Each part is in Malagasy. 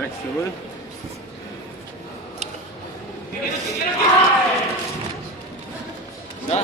Rechtse Sa?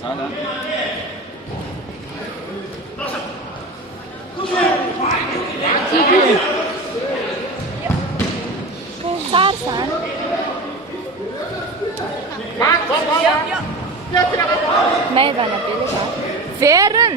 Sana. Sarsan. Meydana biri var. Verin.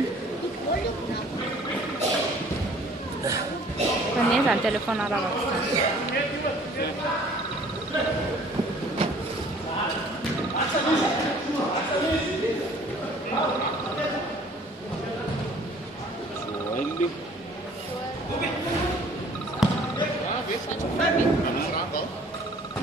Ben neyden telefon aramak istedim.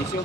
Isso.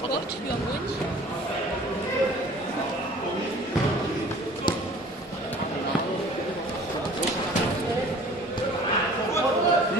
Korkmuyor mu hiç?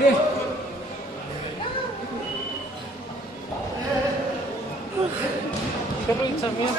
Ye. Siapa yang samia?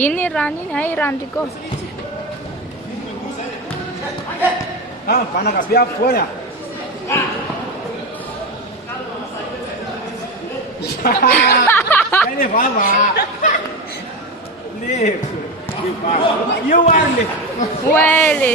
Ini Rani hai Rani ko. Ah, pana kapia fuera. Ini baba. Nih. You want it. Wele.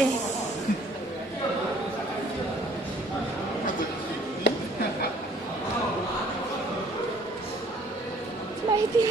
Smaiti.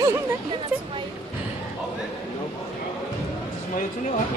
Semua itu nih apa?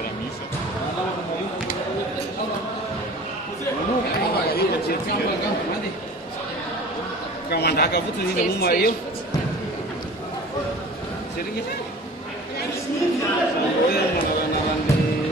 Kawan dah kau putus ini rumah you. Sedikit. Saya nawan di.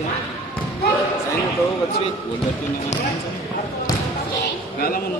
Saya tahu kecil. Boleh tu nawan. Galam mana?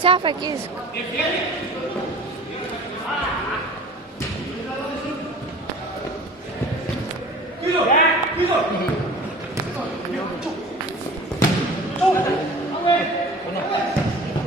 Ciao Fakis.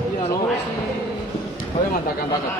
Iya no. Kau mandakan bakat.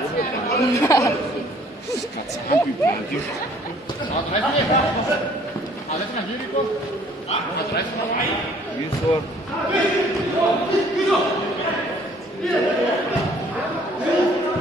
Sampai berhenti. Visor.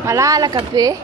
Malala kape.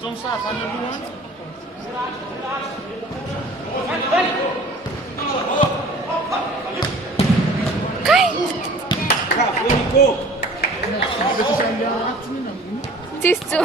Trong xa sang lên luôn. Kai. Kak, ini ko. Tisu.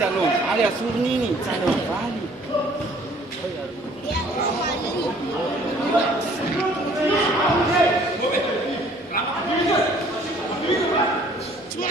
Calon, alias Surni ni, calon Bali.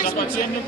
Dapat sian ni.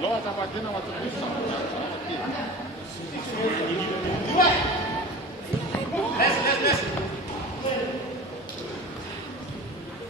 Lo dapat dia nak waktu besar.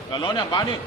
Kalau ni apa ni?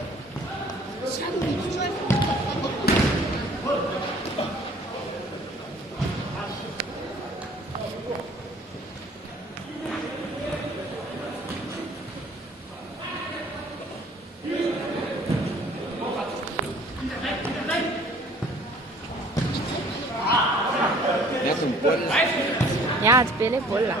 Ya, spele bola.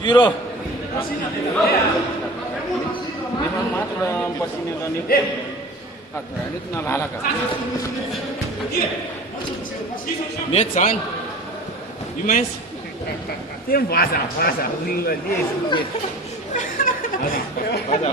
Euro. Memang mat dalam pasini tadi. Ada ini tu nak halak. Net san. Imes. Tiang bahasa. Tinggal dia sikit. Bahasa.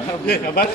Abas.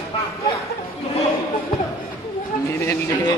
Ini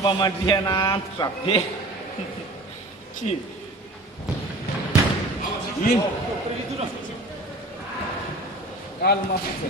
pemadianan sapi. Ci. In. Calma, fixa.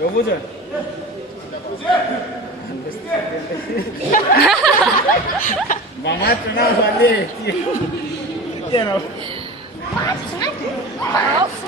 여보자. Mama tuna wale. Tena.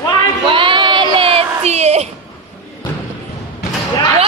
Wale tie. Wale.